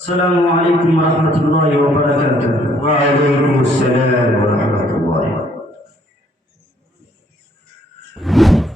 السلام علیکم ورحمۃ اللہ وبرکاتہ۔ وعلیکم السلام ورحمۃ اللہ۔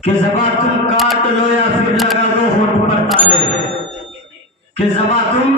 کہ زباں تم کاٹ لو یا پھر لگا دو ہونٹ پر تالے، کہ زباں تم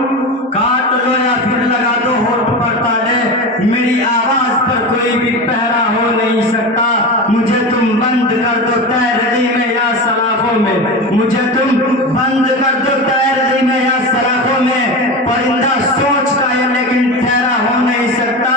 کاٹ لو یا پھر لگا دو ہونٹ پر تالے، میری آواز پر کوئی بھی پہرا ہو نہیں سکتا، مجھے تم بند کر دو تیرگی میں یا سلاخوں میں، مجھے تم بند کر دو تیرگی میں یا سلاخوں میں، پرندہ سوچ کا ہے لیکن ٹھہرا ہو نہیں سکتا،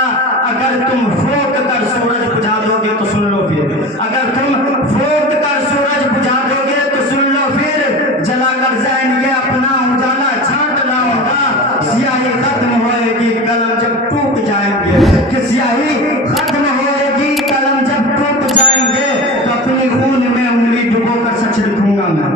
اگر تم پھونک کر سورج بجھا دو گے تو سن لو پھر، اگر تم پھونک کر سورج بجھا دو گے تو سن لو پھر، جلا کر ذہن یہ اپنا اجالا چھانٹ لاؤں گا، سیاہی ختم ہوئے گی قلم جب ٹوٹ جائیں گے، کہ سیاہی ختم ہوئے گی قلم جب ٹوٹ جائیں گے، تو اپنی خون میں انگلی ڈبو کر سچ لکھوں گا میں۔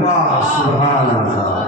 سبحان اللہ۔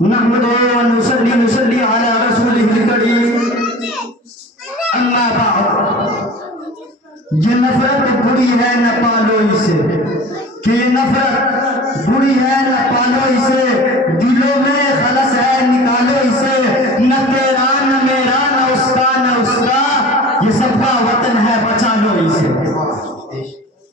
نحمدہ ونصلی علی رسولہ الکریم، اما بعد۔ یہ نفرت بری ہے نہ پالو اسے، کہ یہ نفرت بری ہے نہ پالو اسے، دلوں میں خلس ہے نکالو اسے، نہ تیرا نہ میرا نہ اس کا نہ اس کا، یہ سب کا وطن ہے بچا لو اسے۔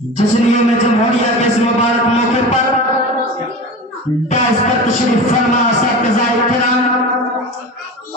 جشنیوں میں جمہوریہ کے اس مبارک موقع پر ڈائز پر تشریف فرما اساتذہ کرام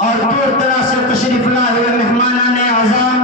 اور دور دراز سے تشریف لائے ہوئے مہمانان اعظام،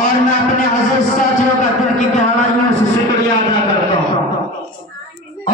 اور میں اپنے عزیز ساتھیوں کا دل کی گہرائیوں سے شکریہ ادا کرتا ہوں،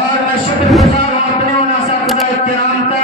اور میں شکر گزار ہوں اپنے ان اساتذہ کرام کا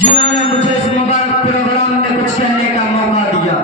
جنہوں نے مجھے اس مبارک پروگرام میں کچھ کہنے کا موقع دیا۔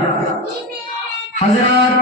حضرات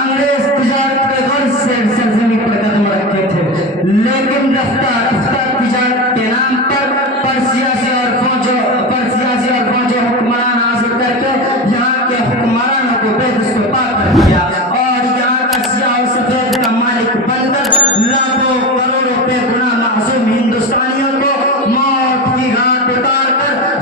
انگریز تجارت کے غرض سے سرزمین پر قدم رکھتے تھے، لیکن رفتہ رفتہ تجارت کے نام پر سیاسی اور فوجی حکمران حاصل کر کے یہاں کے حکمرانوں کو بے دستپا کر دیا، اور یہاں کا سیاہ و سفید کا مالک بن کر لاکھوں کروڑوں بے گناہ معصوم ہندوستانیوں کو موت کی گھاٹ اتار کر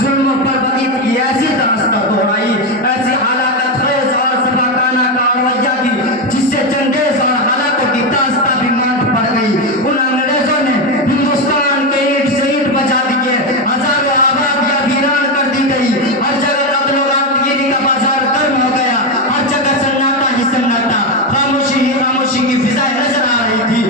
ظلم و بربریت کی ایسی داستان دوہرائی، ایسی ہلاکت خیز اور سفاکانہ کارروائیاں کی جس سے چنگیز اور ہلاکوں کی داستان بھی مانڈ پڑ گئی۔ ان انگریزوں نے ہندوستان کے اینٹ سے اینٹ بچا دیے، ہزاروں آبادیاں ویران کر دی گئی، ہر جگہ قتل و غارتگیری کا بازار گرم ہو گیا، ہر جگہ سناٹا ہی سناٹا، خاموشی ہی خاموشی کی فضائیں نظر آ رہی تھی،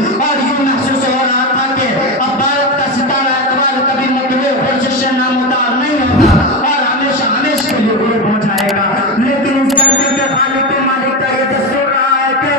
اور یوں محسوس ہو رہا تھا کہ اب بھارت کا ستارہ اقبال کبھی مطلوع خورشید سے نامودار نہیں ہوگا اور ہمیشہ ہمیشہ کے لیے غروب ہو جائے گا۔ لیکن اس دھرتی کے خالق و مالک کا یہ دستور رہا ہے کہ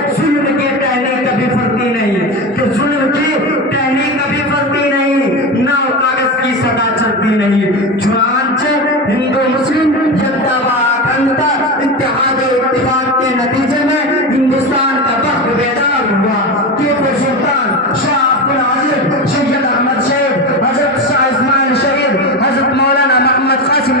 ظلم کی ٹہنی کبھی پھرتی نہیں، کہ ظلم کی ٹہنی کبھی پھرتی نہیں، نہ کاغذ کی صدا چلتی نہیں۔ چنانچہ ہندو مسلم یکتا و اکھنڈتا اتحاد و اتفاق کے نتیجے میں ہندوستان کا وقت بیدار ہوا۔ ٹیپو سلطان، شاہ عبد العزیز، سید احمد شہید، حضرت شاہ اسماعیل شہید، حضرت مولانا محمد قاسم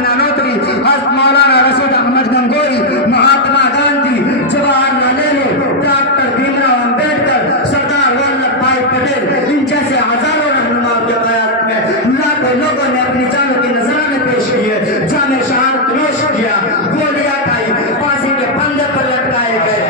نانوتوی، حضرت مولانا رشید احمد گنگوئی، مہاتما گاندھی، جواہر لال نہرو، ڈاکٹر بھیم راؤ امبیڈکر، سردار ولبھ بھائی پٹیل، ان جیسے ہزاروں رہنماؤں کی قیادت میں لاکھوں لوگوں نے اپنی جانوں کے نذرانے پیش کیے، جام شہادت نوش کیا، گولیاں کھائی، پھانسی کے پھندے پر لٹکائے گئے،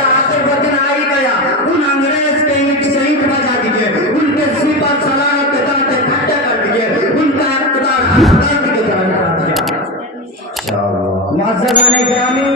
آخر وہ دن آ ہی گیا، ان انگریز کے اینٹ سے اینٹ بجا دیے، ان کے سپر سالاروں کے دانتے کھٹے کر دیے، ان کا اقتدار گاندھی کی طرح نکال دیا۔ معززان گرامی،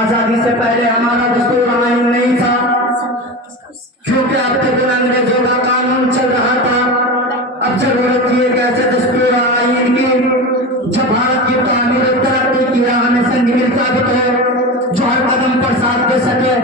آزادی سے پہلے ہمارا دستور آئین نہیں تھا، کیونکہ اب تک انگریزوں کا قانون چل رہا تھا۔ اب ضرورت یہ کہ ایسے دستور آئین کی جو بھارت کی تعمیر و ترقی کی راہ میں سنگین ثابت ہو، جو ہر قدم پر ساتھ دے سکے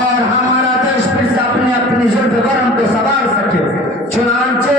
اور ہمارا دیش پھر سے اپنی ظلم ورم کو سنوار سکے۔ چنانچہ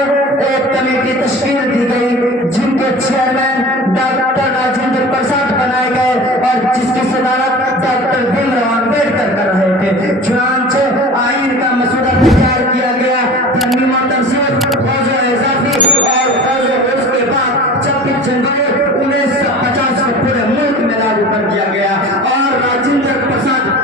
ایک کمیٹی تشکیل دی گئی جن کے چیئرمین ڈاکٹر راجندر پرساد بنائے گئے اور جس کی صدارت ڈاکٹر بھیم راؤ امبیڈکر کر رہے تھے۔ چنانچہ آئین کا مسودہ تیار کیا گیا، ترمیم و تنصیب، فوج و اضافی اور فوج و اس کے بعد 26 جنوری 1950 کو پورے ملک میں لاگو کر دیا گیا، اور راجندر پرساد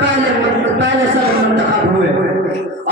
پہلے صدر منتخب ہوئے،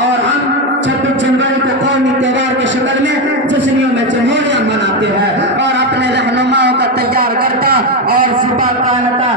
اور ہم 26 جنوری کو قومی تہوار کی شکل میں جشنیوں میں جمہوریہ مناتے ہیں، اور اپنے رہنماؤں کا تیار کرتا اور سپاکانتا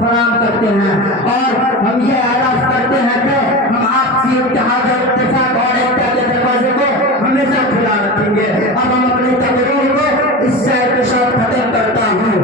فراہم کرتے ہیں، اور ہم یہ اعلان کرتے ہیں کہ ہم آپسی اتحاد اور اتفاق اور ایکتا کے دروازے کو ہمیشہ کھلا رکھیں گے. اب ہم اپنی تقریر کو اس شعر کے ساتھ ختم کرتا ہوں.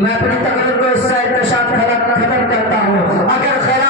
میں اپنی تقریر کو اس شعر کے ساتھ ختم کرتا ہوں. اگر خیر